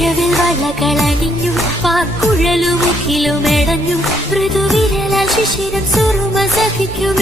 മഴവിൽ വള്ളകളണിഞ്ഞും പാക്കുഴലുമുക്കിലും എടഞ്ഞും മൃദുവിരലാൽ ശിശിരം സുറുമ സഹിക്കും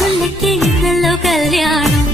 മുല്ലക്കിഴുന്നല്ലോ കല്യാണം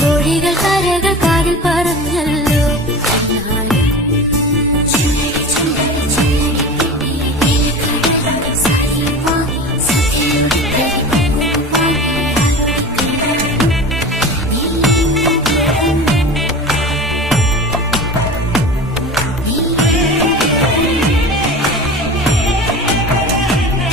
തൊഴികൾ കരകൾ കാതിൽ പറഞ്ഞല്ലോ.